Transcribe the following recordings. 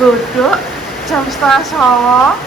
Duduk jam setengah songo.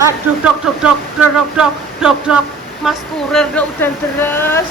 Aduh, dok. Mas kurir dok udah deres.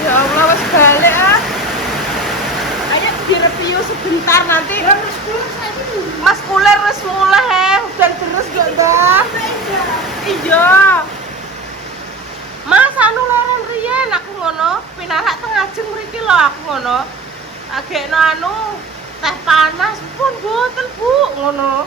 Ya Allah, mas balik ah. Ayo direview sebentar nanti. Ya, Mas Kulir saya itu. Mas kulir wis mulai udah deres gak dah? Iya. Mas anu leren riyen aku ngono, pinarak tengah jeng mriki lho aku ngono. Agekno anu teh panas pun boten Bu ngono.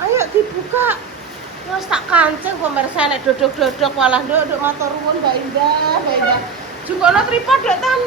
Ayo dibuka. Wis tak kancing pemirsa nek dodok-dodok walah nduk matur nuwun Mbak Indah, Mbak Indah. Jungkono tripod dok tan.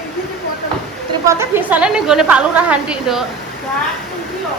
Iki dipoto. Tripodnya biasanya ning gone Pak Lurah Handik, Nduk. Ya, iki yo.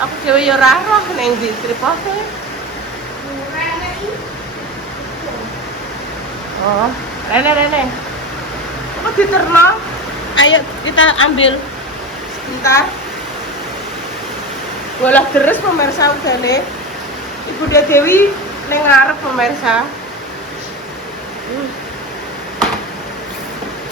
Aku dhewe ya ora roh ning ndi tripodnya. Rene iki. Oh, Rene. Apa diterno? Ayo kita ambil sebentar. Walah deres pemirsa udane. Ibu Dia Dewi ning ngarep pemirsa.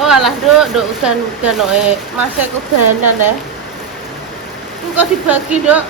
Oh alah dok udan masih kebanan ya. Engko dibagi dok.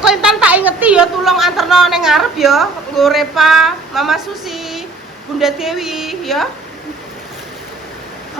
Kok entan tak ingeti ya tulung anterno ning ngarep ya. Nggo Repa, Mama Susi, Bunda Dewi ya.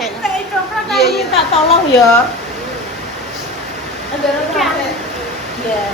Iya tak tolong ya. Ada apa? Iya.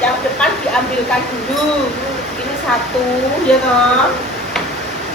Yang depan diambilkan dulu. Ini satu ya toh.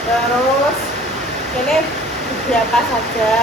Terus ini beberapa saja.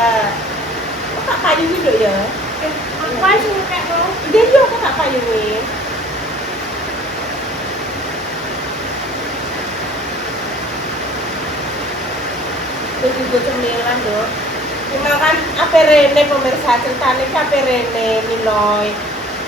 Kok tak payungi dok ya? Aku aja kayak lo. Iya iya aku tak payungi. Itu juga cemilan dok. Dimakan apa Rene pemirsa ceritanya apa Rene Miloy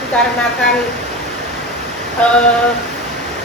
dikarenakan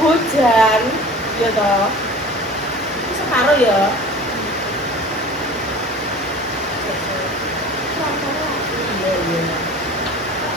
hujan ya toh. Ini separuh ya. Iya.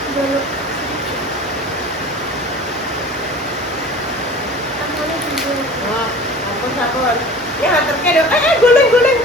Dulu. Oh, ampun. Ya nganterke dok. Guling.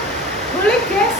Guling, guys.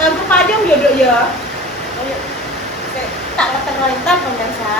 Nganggo payung ya, Dok ya. Ayo. Tak ngeter-ngeter pemirsa.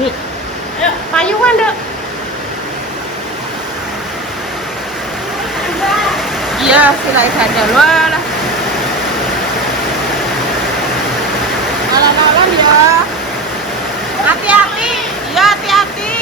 Ayo, payungan, Dok. Iya, silakan saja. Walah. Alon-alon ya. Hati-hati. Ya, hati-hati.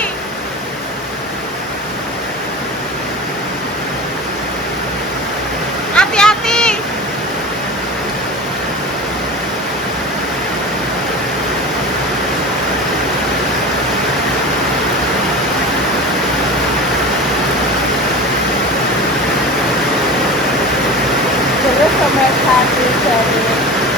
Hati-hati. Terus pemirsa dari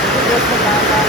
terus kenangan.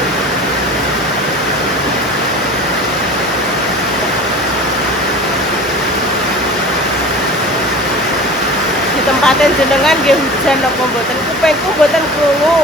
Di tempatin jenengan nggih hujan apa mboten kupingku mboten krungu.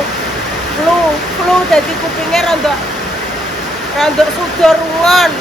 Flu dadi kupinge rondok sudor rungon.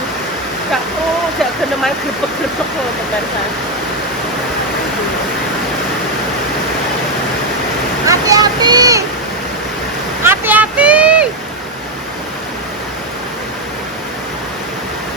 Gak krungu, gak geneman grebek-grebek lho pemirsa. Hati-hati.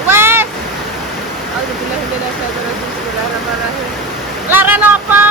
Wes. Bismillahirrahmanirrahim. Laren apa?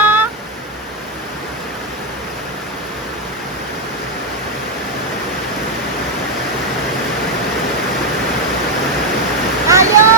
Ayo.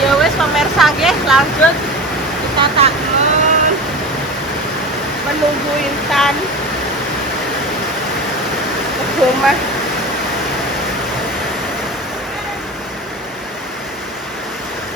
Ya wes pemirsa nggih, lanjut kita tak menunggu Intan ke rumah.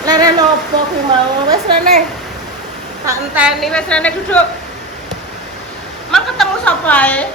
Leren opo ku mau? Wes Rene. Tak enteni wes Rene duduk. Mang ketemu sapa ae?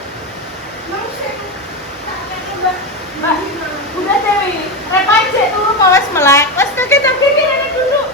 Mau sih. Tak kayak Mbak. Bunda Dewi. Repa cek turu apa wes melek? Wes kaki Rene duduk.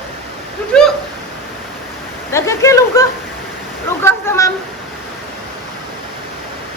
Duduk. Dah kaki lunggah sama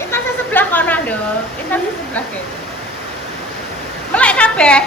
kita sebelah kono dong. Kita sebelah ke. Melek kabeh.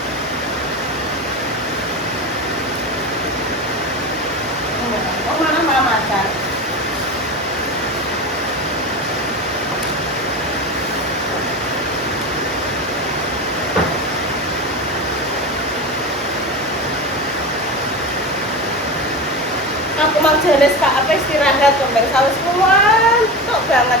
Aku mau jenis Kak apa istirahat pemirsa wis ngantuk banget.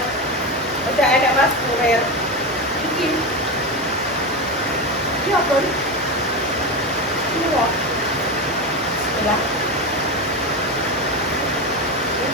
Udah ada Mas Kurir. Iki. Iya, Bun. Ini loh. Bismillah.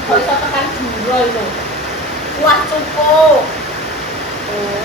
Kok iso tekan juro itu. Wah, cukup. Oh,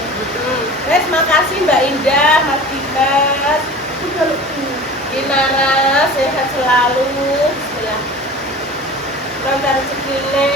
Wes, makasih Mbak Indah, Mas Dimas. Inara, sehat selalu. Bismillah. Lancar rezekine.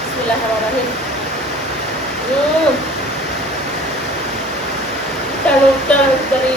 Bismillahirrahmanirrahim. Udah dari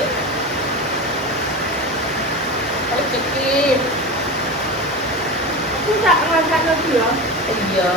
rezeki. Aku tak ngangkat lagi ya. Iya.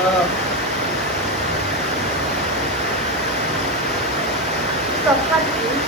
Stop kan ini.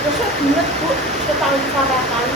Terus inget bu, kita tahu sarapan.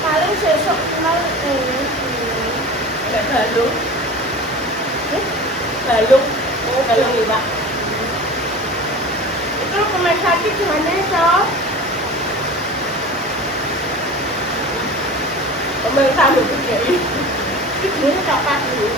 Paling sesok kenal ini. Ada balung. Balung. Oh, balung ini, Pak. Itu kemarin sakit gimana sob? Kemarin sambut juga ini. Ini tak pas dulu.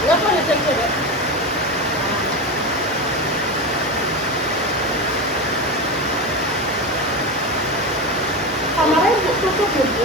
Enggak mau ngecek coba. Kamarnya bu tutup ya bu.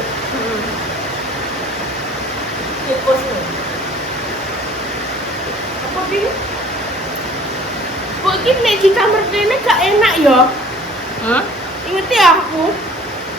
Tikus nih. Apa sih? Bu ini nek di kamar kene gak enak ya. Hah? Ingat ya aku.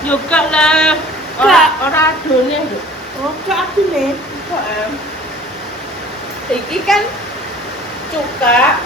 Juga lah. Gak. Orang adone lho. Oh, gak aku nih. Kok iki kan cuka.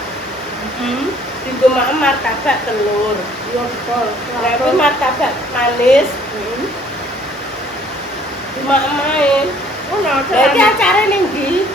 Digo martabak telur. Iya betul. Tapi martabak manis. Cuma main. Oh, nah, Berarti acara ning ndi?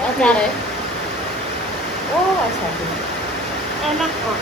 Acara. Oh, acara. enak kok.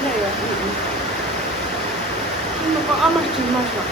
Nah ya. Ini kok amat Dimas kok.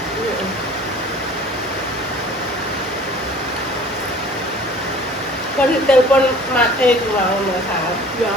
Kon telepon mate ku mau masalah. Ya.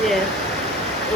Iya.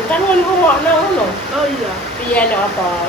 Kan ngono ngono ngono. Oh iya. Piye nek apa?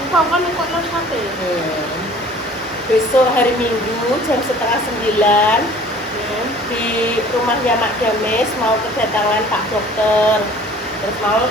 Engkau kan ikut nang sate. Besok hari Minggu jam 8:30 di rumahnya Mak James mau kedatangan Pak Dokter. Terus mau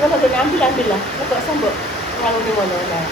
coba ambil lah. Kok sambok ngaluni ngono nah.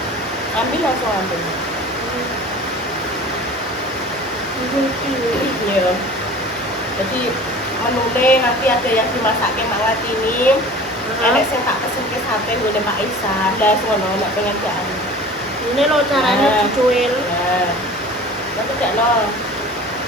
Ambil langsung ambil. Iya. Jadi menune nanti ada yang dimasaknya Mak Latini. Enak sing tak pesen ke sate ngene Pak Isa. Lah ngono nek pengen jalan. Ini lo caranya dicuil. Nah. Tapi gak no.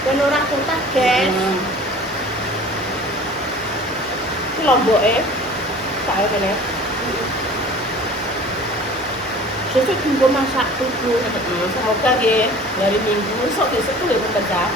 Dan orang kotak guys. Ini lomboke. Sae kene. Besok juga masak tubuh. Semoga ya dari Minggu sok besok tuh lebih pecah.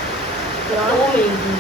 Ya. Oh Minggu.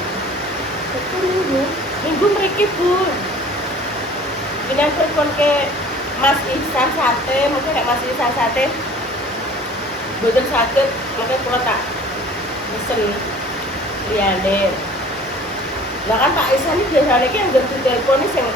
Betul minggu. Minggu mereka pun. Ini yang telepon ke Mas Ihsan Sate, mungkin nek Mas Ihsan Sate boten saged, mungkin kula tak pesen liyane. Lah kan Pak Ihsan iki biasane ki anggere telepon sing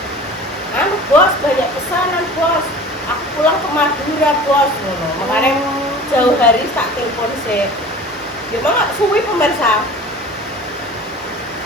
anu bos banyak pesanan bos. Aku pulang ke Madura bos ngono. Makanya jauh hari tak telepon sih. Ya mak suwi pemirsa.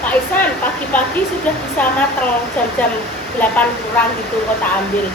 Pak Ihsan pagi-pagi sudah bisa mateng jam-jam 8 kurang gitu kok tak ambil.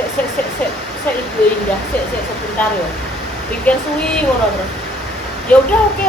Sek Ibu Indah, sek sebentar ya. Pikir suwi ngono terus. Ya udah oke.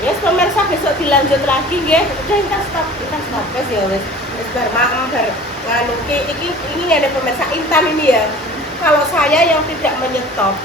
Ya pemirsa besok dilanjut lagi nggih. Udah kita stop wes ya wes. Wes bar nganu ini ada pemirsa Intan ini ya. Kalau saya yang tidak menyetop,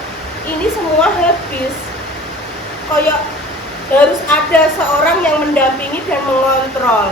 ini semua habis. Kayak harus ada seorang yang mendampingi dan mengontrol.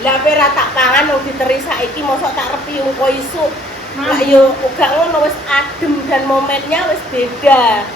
Lah pera tak pangan wong diteri saiki mosok tak repiung kok isuk. Lah yo uga ngono wis adem dan momennya wis beda.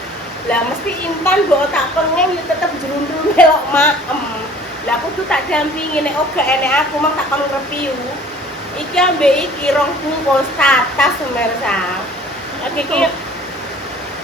Lah mesti Intan mbok tak pengen yo tetep jerundrung melok maem. Lah kudu tak dampingi nek oga enek aku mah tak kon review. Iki ambek iki 2 bungkus katas pemirsa. Lagi iki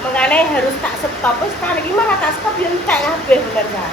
mengane harus tak stop. Wis kan iki mah tak stop yo entek kabeh pemirsa.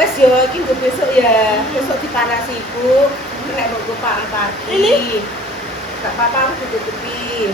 Wes yo iki nggo besok ya. Besok dipanasi ibu. Nek mbok pagi. Ini gak apa-apa aku tutupi.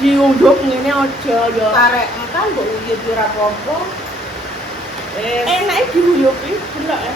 Diunduk ngene aja ya. Karek kan mbok uyuh ora apa-apa. Enake diuyupi, bener ya.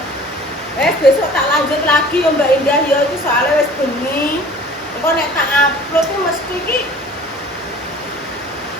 Besok tak lanjut lagi ya Mbak Indah ya iki soalnya wis bengi. Engko nek tak upload ku mesti iki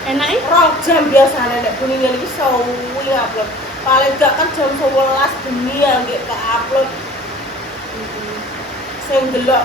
Enake 2 jam biasane nek bengi ngene iki suwi upload. Paling gak kan jam 11 bengi ya nggih tak upload. Sing delok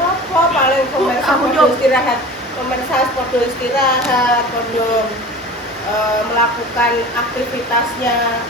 apa paling pemirsa podo istirahat. Pemirsa podo istirahat, podo melakukan aktivitasnya.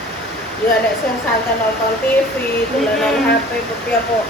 Ya nek sing santai nonton TV, dolanan HP, kopi apa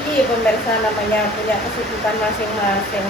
piye pemirsa namanya punya kesibukan masing-masing.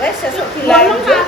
Wes sesuk dilanjut.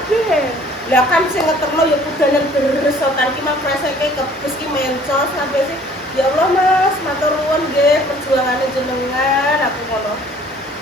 Lah kan sing ngeterno ya kudu nang deres sotan ki mah preseke kebus ki mencos sampai sih. Ya Allah Mas, matur nuwun nggih perjuangane jenengan aku ngono.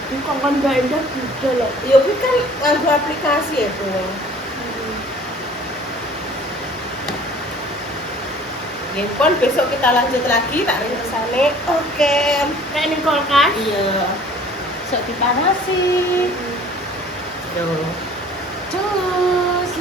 Iki kok kan Mbak Indah budal lho. Ya kuwi kan nganggo aplikasi itu. Nggih, pun besok kita lanjut lagi tak ringkesane. Oke. Nek ning kulkas. Iya. Sok dipanasi. Duh. Cus.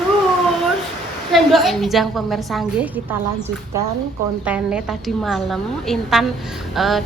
Sendok enjang pemirsa nggih kita lanjutkan kontennya tadi malam. Intan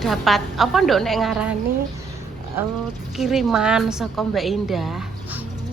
dapat apa nduk nek ngarani kiriman saka Mbak Indah.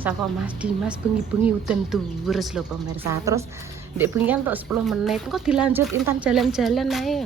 Saka Mas Dimas bengi-bengi udan durus lho pemirsa. Terus ndek bengi kan tok 10 menit kok dilanjut Intan jalan-jalan ae.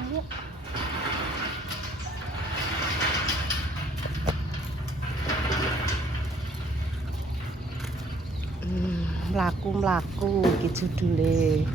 Ayo. Mlaku-mlaku iki judule.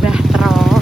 Mbah Tro.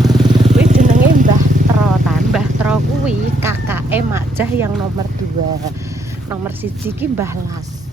Kuwi jenenge Mbah Tro ta. Mbah Tro kuwi kakake Makjah yang nomor 2. Nomor 1 ki Mbah Las.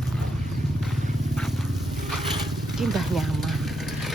Ki Mbah Nyaman.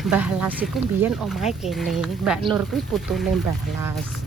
Mbah Las iku mbiyen omahe kene. Mbak Nur kuwi putune Mbah Las.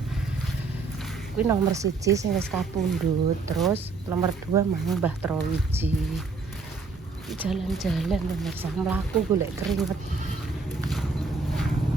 Kuwi nomor 1 sing wis kapundhut. Terus nomor 2 mang Mbah Trowiji. Jalan-jalan pemirsa mlaku golek keringet.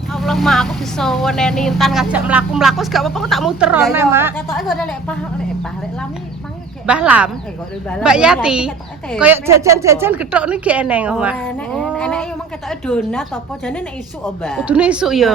Allah mak aku bisa weneni Intan ngajak mlaku-mlaku wis gak apa-apa tak muter rene mak. Ketoke gak ada lek lek lami mangi kayak Mbah Lam. Mbak Yati. Kayak Kayak jajan-jajan gethok niki eneng oh, mak. enek yo mang ketoke donat apa jane nek isuk oh, Mbak. Kudune isuk ya.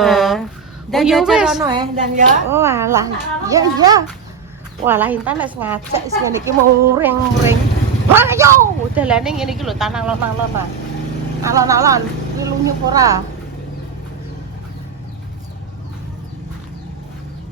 Dan ya jajan wis. ono dan ya. Oh alah. Ya iya. Walah Intan wis ngajak wis ngene iki muring-muring. Ayo, dalane ngene iki lho tanang alon-alon. Alon-alon, kuwi lunyuk ora?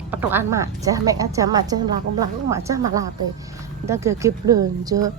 Petukan Makjah, mek aja Makjah mlaku-mlaku Makjah malah ape. Ndak gege blonjo.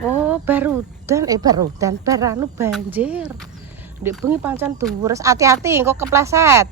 Oh, barudan baranu banjir. Ndek bengi pancen durus, hati-hati engko kepleset.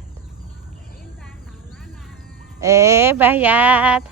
Mbah Yat.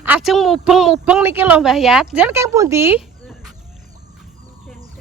Ajeng mubeng-mubeng niki lho Mbah Yat. Jan keng pundi?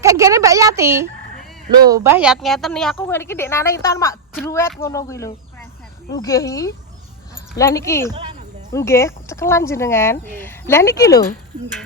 Keng gene Mbak Yati. Lho, Mbah Yat ngeten nih aku ngene iki ndek nane Intan mak druwet ngono kuwi lho. Nggih. Lah niki. Nggih, cekelan jenengan. Lah niki lho. Nggih.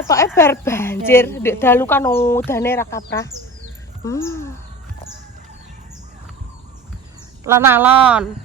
Ketoke bar banjir ndek dalu kan udane ra kaprah. Lon-alon.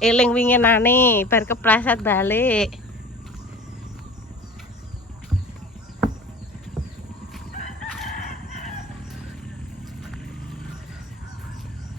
Eling winginane bar kepleset balik.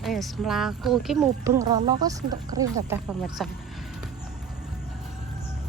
Wes mlaku iki mubeng rono kok entuk keringet teh pemirsa.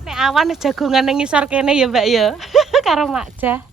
Nek awan jagongan ning ngisor kene ya Mbak ya. Karo Makjah.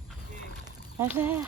Alah.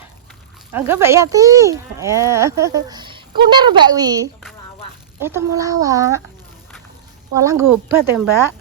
Angga Mbak Yati. Ya. Kuner Mbak wi. Temulawak. Walah gobat ya Mbak.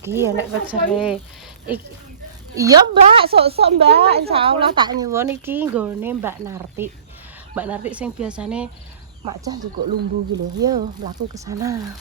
Iki enek pecere. Iya Mbak, sok-sok Mbak. Insyaallah tak nyuwun iki nggone Mbak Narti. Mbak Narti sing biasane Makjah juga lumbu iki lho. Yo, mlaku ke sana.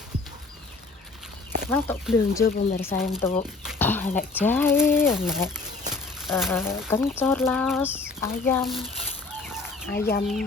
Emang tok belanja pemirsa untuk enek jahe, enek kencur, laos, ayam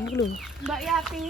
dulu. Mbak Yati.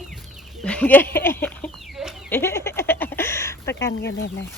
Tekan kene nih.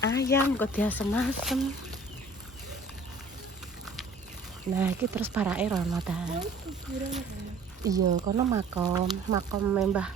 Ayam kok dia semasem. Nah, iki terus parake rono ta. Iya, kono makom Mbah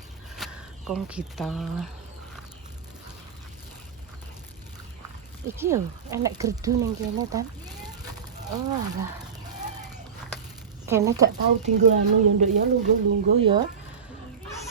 Kong Gita. Iki yo enek gerdu ning kene kan. Oh alah. Kene gak tahu tinggo anu ya nduk ya lungguh-lungguh ya.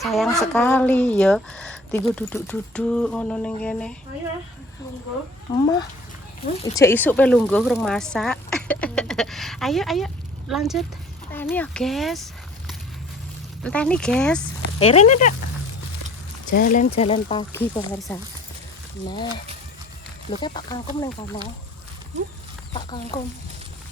Sayang sekali ya. Tinggo duduk-duduk ngono ning kene. Ayo, monggo. Emah. Ijek isuk pe lungguh urung masak. Ayo lanjut. Tani ya, guys. Tani, guys. Rene ndak? Jalan-jalan pagi pemirsa. Nah, lho kayak Pak Kangkum ning kono. Pak Kangkum.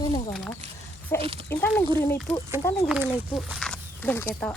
Ini ning kono. Intan ning gurine Ibu, Ben ketok.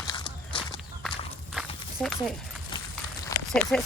Sik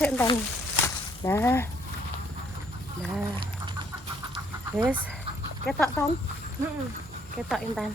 Intan. Nah. Wes, ketok Tan. Ketok Intan.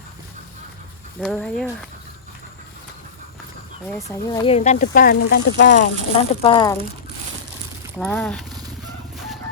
Loh, ayo. Wes, ayo Intan depan. Nah.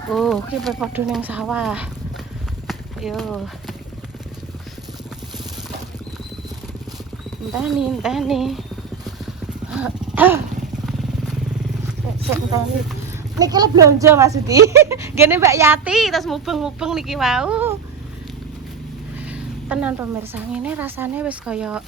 Oh, iki padha ning sawah. Yo. Entani. Entani. Niki le blonjo Mas Udi. Gene Mbak Yati terus mubeng-mubeng niki wau. Tenan pemirsa, ngene rasane wis kaya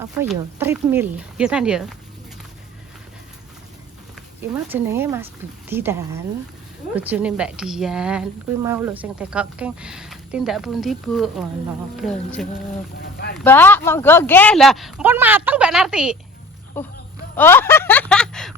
apa ya? Treadmill. Ya Tan ya. Iki mah jenenge Mas Budi Tan. Bojone Mbak Dian. Kuwi mau lho sing tekokke tindak pundi Bu ngono blonjo. Mbak, monggo nggih. Lah, mpun mateng Mbak Narti. Oh.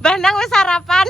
Mbak Nang wis sarapan.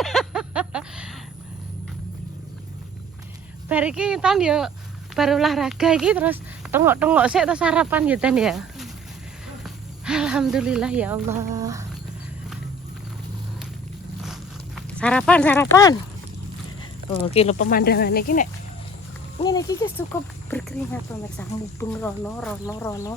Bar iki Tan yo baru olahraga iki terus tengok-tengok sik terus sarapan ya Tan ya. Alhamdulillah ya Allah. Sarapan. Oh, iki lho pemandangan iki nek ngene iki wis cukup berkeringat pemirsa, mubeng rono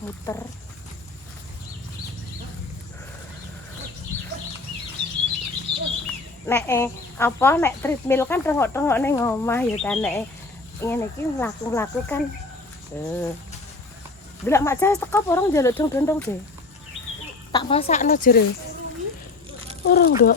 muter. Nek treadmill kan tengok-tengok ning omah ya ta nek ngene iki mlaku-mlaku kan. Delok mak jas teko orang njaluk dong-dong sih. Tak masakno jere. Urung, Dok.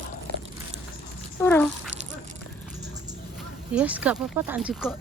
Urung. Yes, gak apa-apa tak njukuk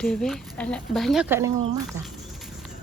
dhewe enek banyak gak ning omah ta.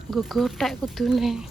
Nggo gotek kudune.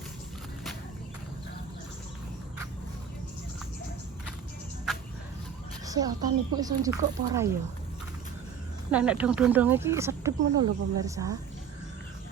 Si otan ibu iso njukuk apa ora ya? Nek dong-dong iki sedep ngono lho pemirsa.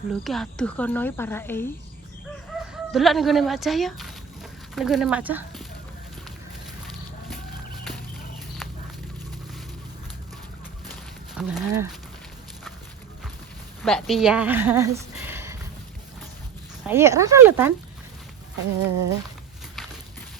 Lho iki aduh kono iki parake. Delok ning gone Mak Jah ya. Ning gone Mak Jah. Nah. Mbak Tias. Ayo rasa lho Tan.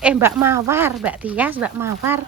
Mbak Mawar, Mbak Tias, Mbak Mawar.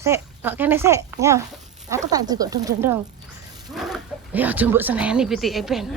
Sik, kok kene sik. Ya, aku tak njukuk dong-dong. Ya jombok seneni pitike ben.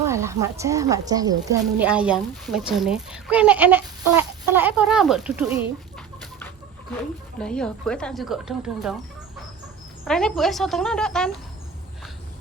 Walah Mak Jah ya ganune ayam mejane. Kuwi enek teleke apa ora mbok duduki? Lah iya, buke tak njukuk dong-dong. Rene buke sotengno ndak Tan?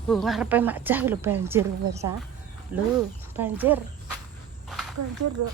Ngarepe Mak Jah lho banjir pemirsa. Lho, banjir. Banjir, Dok.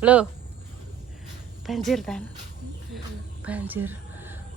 Lho. Banjir Tan. Banjir.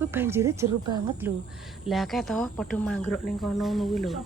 Kuwi banjire jero banget lho. Lah kae to padha manggruk ning kono ngono kuwi lho.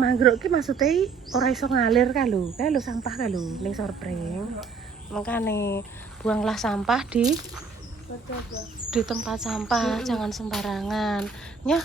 Manggruk ki maksude ora iso ngalir ka lho. Kae lho sampah ka lho ning sorpring. Makane buanglah sampah di tempat sampah, jangan sembarangan. Nyah.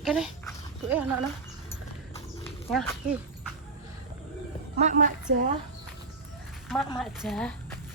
Kene. Buke anak-anak. Nyah, iki. Mak Jah.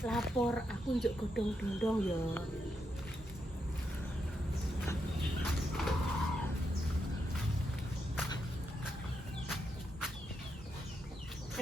Lapor aku njuk godhong-dondong ya.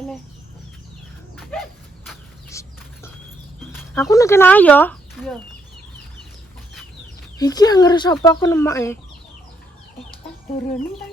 Ini. Aku nek kena ayo. Iya. Iki anggar sapa aku nemake? Kan dorone kan.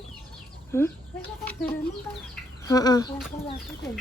Hmm? Wes kan dorone kan. Heeh. Laku-laku kan.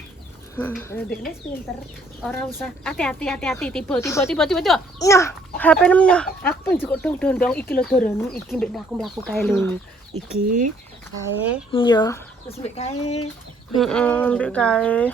Heeh. Dekne pinter. Ora usah hati-hati tiba. Nyah, HP nemnya. Aku pun cukup dong iki lho dorone iki mbek mlaku kae lho. Iki kae Iya. terus mbek kae. Mbek kae.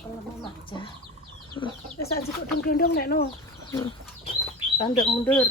Kalau mau aja. Wis aja kok dong nek no. Tanduk mundur.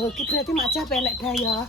Oh, iki berarti macah penek daya.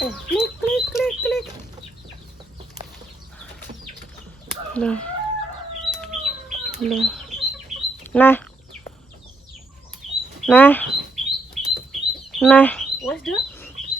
Klik. Nah. Nah. Nah. Nah. Nah. Wes, Dok.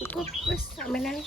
Cukup wis sakmene.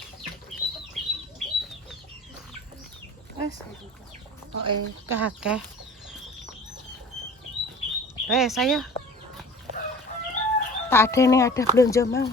Wes. Oh, kakek. Saya tak ada nih, ada belanja mang.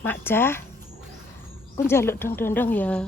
Mak Jah, aku njaluk dong ya.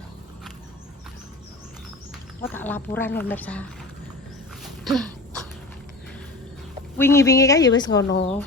Aku tak laporan ya Mirsa. Wingi-wingi kan ya wis ngono.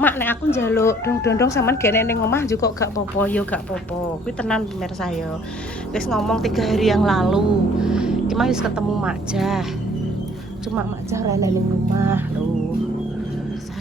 Mak nek aku njaluk dong sampean gene ning omah juga gak apa-apa, ya gak apa-apa. Kuwi tenan Mirsa ya. Wis ngomong 3 hari yang lalu. Iki mah wis ketemu Mak Jah. Cuma Mak Jah ora ning rumah lho.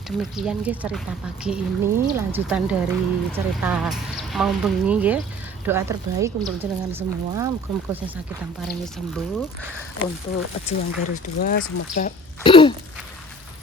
Demikian guys cerita pagi ini, lanjutan dari cerita mau bengi ya. Doa terbaik untuk jenengan semua, muga-muga sing sakit paringi sembuh. Untuk pejuang garis 2 semoga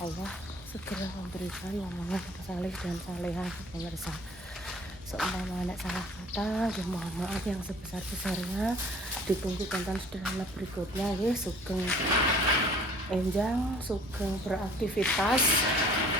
Allah segera memberikan omongan saleh dan salehah pemirsa. Seumpama anak salah kata, ya mohon maaf yang sebesar-besarnya. Ditunggu konten sederhana berikutnya ya. Sugeng enjang, sugeng beraktivitas.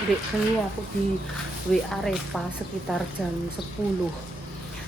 Dek ini aku di WA Repa sekitar jam 10.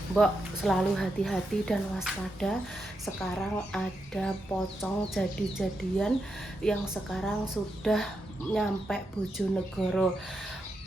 Mbak selalu hati-hati dan waspada. Sekarang ada pocong jadi-jadian yang sekarang sudah nyampe Bojonegoro.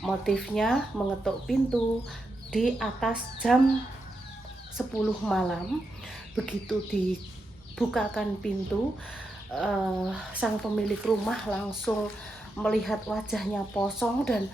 Motifnya mengetuk pintu di atas jam 10 malam. Begitu dibukakan pintu, sang pemilik rumah langsung melihat wajahnya kosong dan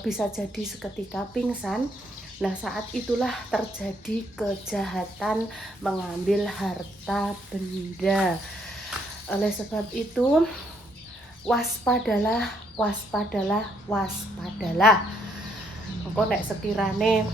bisa jadi seketika pingsan. Nah, saat itulah terjadi kejahatan mengambil harta benda. Oleh sebab itu, waspadalah. Engko nek sekirane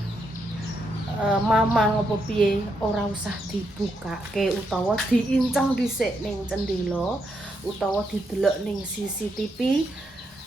mamang apa piye ora usah dibukake utawa diinceng dhisik ning cendela utawa didelok ning CCTV.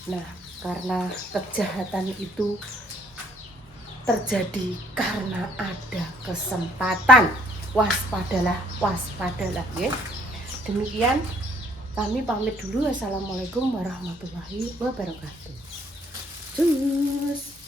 Nah, karena kejahatan itu terjadi karena ada kesempatan. Waspadalah ya. Demikian kami pamit dulu. Assalamualaikum warahmatullahi wabarakatuh. Cus.